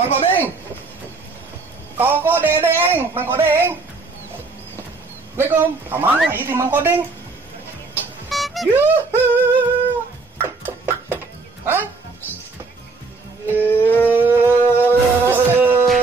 Mang Kodeng. Koko Dedeng, Mang Kodeng. Assalamualaikum. Kemana itu Mang Kodeng? Yuhu. Hah?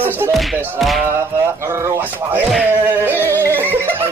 Sesbantes lah. Ngeruas wae.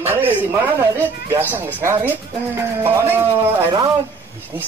Mana si mana, Dit? Biasa geus ngarit. Mang Kodeng, Ayo naon? bisnis.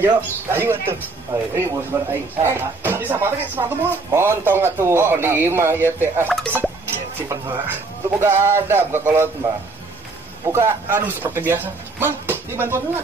Jo. Ayo atuh. Ayo bos bar aing. Saha? Bisa pakai sepatu mah? Montong atuh pendima ieu teh. Simpen heula. Itu boga ada, buka kolot mah. Buka. Aduh, seperti biasa. Mang, dibantuan heula.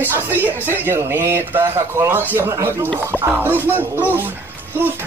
Asli ya, sih. Jeung nita ka kolot sih. Aduh. Terus, Mang, terus.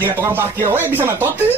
Jangan tukang parkir we bisa matot teh.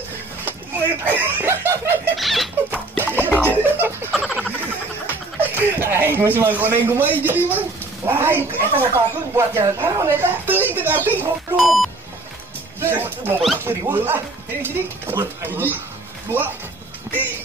Masih Mang Kodeng kumaha jadi, Mang? Lain, eta ngapalkeun buat jalan naon eta? Teuing teu ngerti goblok. Mau botak di wah. Ini sini. Hiji, dua, tiga.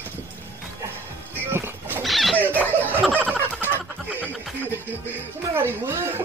Cuma ngaribeun.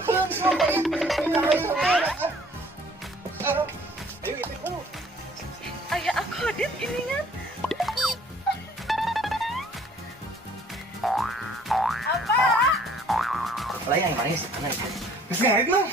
Ayo itu. Ayah aku Dit ininya. Apa? Lain yang manis, aneh. Geus ngarit, Mang.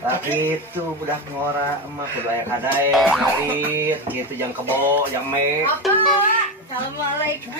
Lah itu budak ngora emah kudu aya kadae ngarit gitu jang kebo jang me. Apa? Assalamualaikum.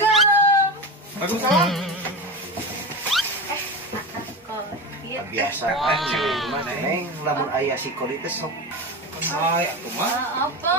Waalaikumsalam. Biasa aja mah neng lamun aya si kodi teh sok. Ay, atuh mah. Apa?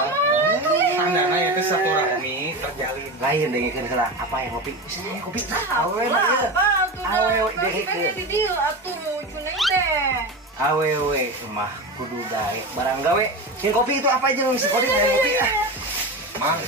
Tandana itu satu rahmi terjalin. Lain dengekeun heula apa yang kopi? Saya kopi awe mah ieu. Awe dengekeun. Di dieu atuh cuneng teh. Awewe mah kudu dae barang gawe. Sing kopi itu apa aja lu si kodi yang kopi ah. Mang.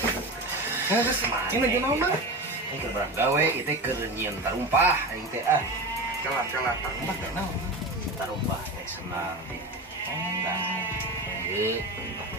Ya terus ini lagi naon, Mang? Ini keur barang gawe itu keur nyieun tarumpah aing teh ah. Celah tarumpah teh naon? Tarumpah senang. Tah. Ieu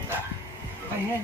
tah. Iya.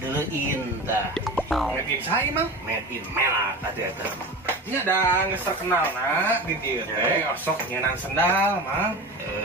Deleuin tah. Ngedip saya, Mang. Made in Melat atuh eta. Ini ada geus terkenal na di dieu teh osok nyeunang sendal, Mang.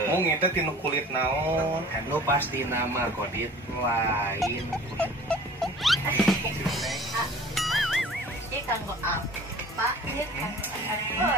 Mau ngiteu tinu kulit naon? Nu pasti nama kodit lain. Ini kanggo apa? Ini kanggo apa?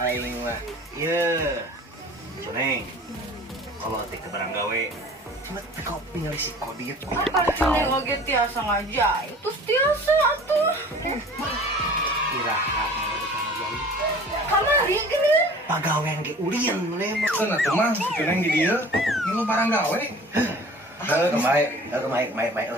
Aing mah ieu. Cuneng. Kalau teh ke barang gawe cuma kau tinggal si kodit. Apa cuneng oge tiasa ngajai? Terus tiasa atuh. Iraha mau dikanajai. Kamari geuning. Pagawean ge ulin mulai mah. Kan atuh mah sebenarnya di dieu ieu barang gawe. Kemaik,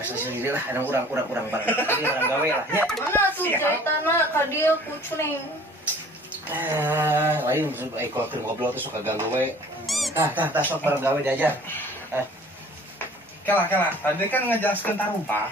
sendiri lah, ada urang barang gawe lah, ya. Mana tuh jahitanna ka dieu ku cuneng? Lain kalau kirim goblok tuh suka ganggu we. Tah sok barang gawe diajar. Kela, tadi kan ngejelaskeun tarumpah.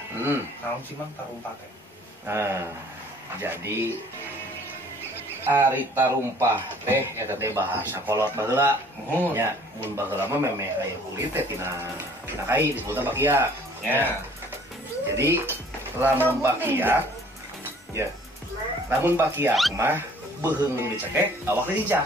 Naon sih Mang tarumpah teh? Jadi ari tarumpah teh eta teh bahasa kolot baheula. Nya mun baheula mah meme aya kulit teh tina kai disebutna bakia. Ya. Jadi lamun bakia ya. Lamun bakia mah beheung dicekek awak dijak.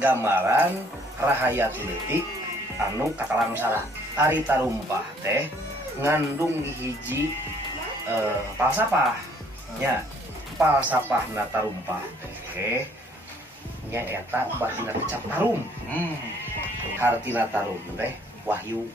Gambaran rahayat leutik anu katalang salah. Ari tarumpah teh ngandung di hiji falsafah. Nya falsafahna tarumpah teh nya eta batina kecap tarum. Hartina tarum teh wahyu.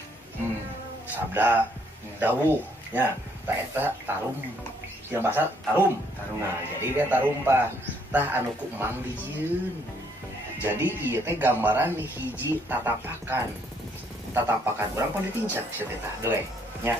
Sabda dawuh nya ta eta tarum tina bahasa tarum. Nah, jadi dia tarumpah tah anu ku mang dijieun. Jadi ieu teh gambaran di hiji tatapakan urang pun ditincak sia teh tah deleh nya.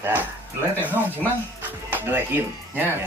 Dah, Deleh teh naon sih Mang? delehin Nya.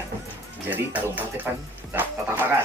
Jadi tarumpah teh kan tatapakan.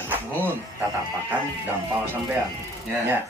Tatapakan gampang sampean. Ya.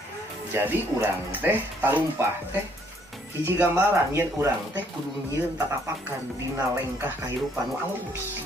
Jadi urang teh tarumpah teh hiji gambaran yen urang teh kudu nyieun tatapakan dina lengkah kahirupan nu alus.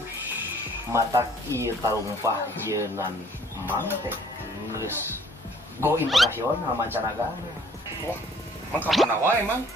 Matak ieu tarumpah jeunan mang teh geus go internasional mancanagara. Mang ka mana wae, Mang?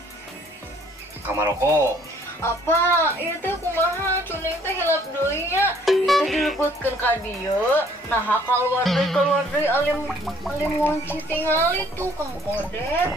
Ka Maroko. Apa? Ieu teh kumaha cuneng teh hilap deui nya. Ieu dilebetkeun ka dieu. Nah, keluar deui alim ngunci tingali tuh Kang Kodet.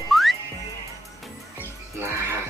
Nah,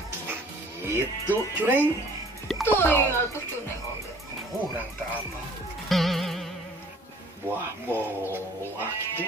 gitu, Cuneng. Tuh iya tuh cuneng oge. Urang teh apa? Buah boah gitu.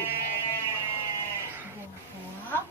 Wah.